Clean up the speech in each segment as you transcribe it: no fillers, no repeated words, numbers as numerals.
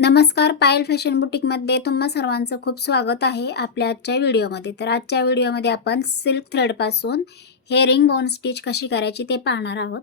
नमस्कार, पायल फॅशन बुटीकमध्ये तुम्हा सर्वांचं खूप स्वागत आहे आपल्या आजच्या व्हिडिओमध्ये. तर आजच्या व्हिडिओमध्ये आपण सिल्क थ्रेडपासून हेअरिंग बोन स्टिच कशी करायची ते पाहणार आहोत.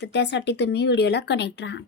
तर त्यासाठी तुम्ही व्हिडिओला कनेक्ट राहा.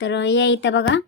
तर या इथं बघा,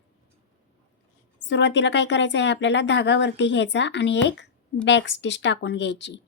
सुरुवातीला काय करायचं आहे, आपल्याला धागा वरती घ्यायचा आणि एक बॅक स्टिच टाकून घ्यायची.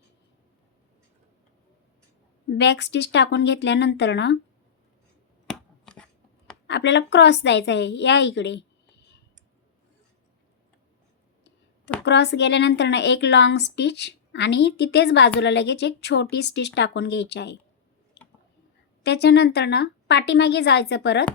बॅक स्टिच टाकून घेतल्यानंतर ना आपल्याला क्रॉस द्यायचा आहे या इकडे. क्रॉस गेल्यानंतर ना एक लॉंग स्टिच आणि तिथेच बाजूला लगेच एक छोटी स्टिच टाकून घ्यायची आहे. त्याच्यानंतर ना पाठीमागे जायचं परत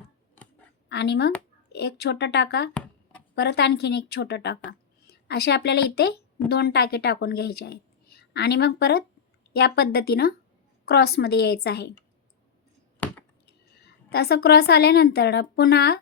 आणि मग एक छोटा टाका, परत आणखीन एक छोटा टाका, असे आपल्याला इथे 2 टाके टाकून घ्यायचे आहेत. आणि मग परत या पद्धतीनं क्रॉसमध्ये यायचं आहे. तसं क्रॉस आल्यानंतर ना पुन्हा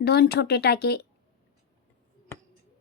2 छोटे टाके,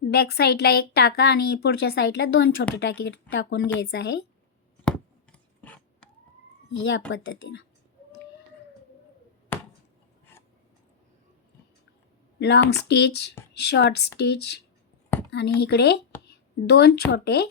बॅक साईडला एक टाका आणि पुढच्या साईडला 2 छोटे टाके टाकून घ्यायचं आहे या पद्धतीनं. लॉंग स्टिच, शॉर्ट स्टिच आणि इकडे 2 छोटे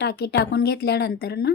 टाके टाकून घेतल्यानंतर ना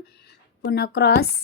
पुन्हा क्रॉस,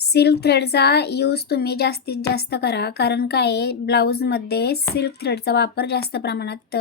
सिल्क थ्रेडचा यूज तुम्ही जास्तीत जास्त करा, कारण काय आहे, ब्लाऊजमध्ये सिल्क थ्रेडचा वापर जास्त प्रमाणात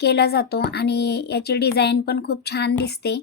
केला जातो आणि याची डिझाईन पण खूप छान दिसते.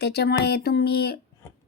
त्याच्यामुळे तुम्ही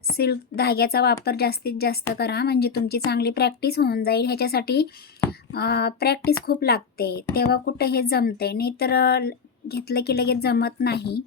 सिल्क धाग्याचा वापर जास्तीत जास्त करा, म्हणजे तुमची चांगली प्रॅक्टिस होऊन जाईल. ह्याच्यासाठी प्रॅक्टिस खूप लागते, तेव्हा कुठं हे जमते, नाही तर घेतलं की लगेच जमत नाही.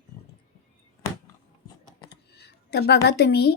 तर बघा तुम्ही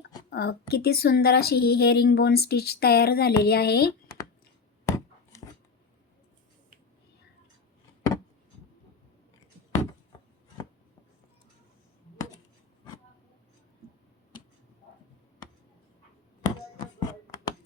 किती सुंदर अशी ही हेअरिंग बोन स्टिच तयार झालेली आहे.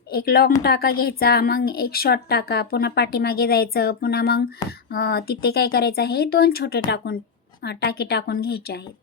एक लॉंग टाका घ्यायचा, मग एक शॉर्ट टाका, पुन्हा पाठीमागे जायचं, पुन्हा मग तिथे काय करायचं आहे, 2 छोटे टाके टाकून घ्यायचे आहेत.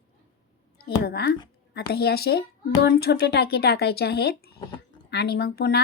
हे बघा, आता हे असे 2 छोटे टाके टाकायचे आहेत आणि मग पुन्हा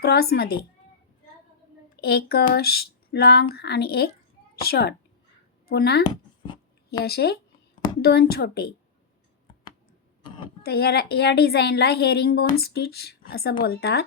क्रॉसमध्ये एक लॉंग आणि एक शॉर्ट, पुन्हा हे असे 2 छोटे. तर या डिझाईनला हेअरिंग बोन स्टिच असं बोलतात.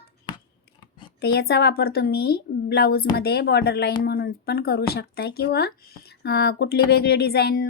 तर याचा वापर तुम्ही ब्लाऊजमध्ये बॉर्डर लाईन म्हणून पण करू शकता, किंवा कुठली वेगळी डिझाईन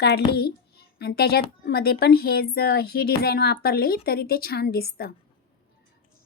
काढली आणि त्याच्यामध्ये पण ही डिझाईन वापरली तरी ते छान दिसतं.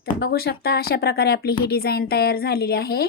तर बघू शकता, अशा प्रकारे आपली ही डिझाईन तयार झालेली आहे.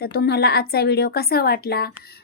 तर तुम्हाला आजचा व्हिडिओ कसा वाटला?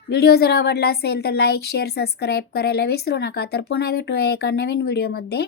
व्हिडिओ जर आवडला असेल तर लाईक, शेअर, सबस्क्राईब करायला विसरू नका. तर पुन्हा भेटूया एका नवीन व्हिडिओमध्ये.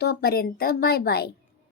तोपर्यंत बाय बाय.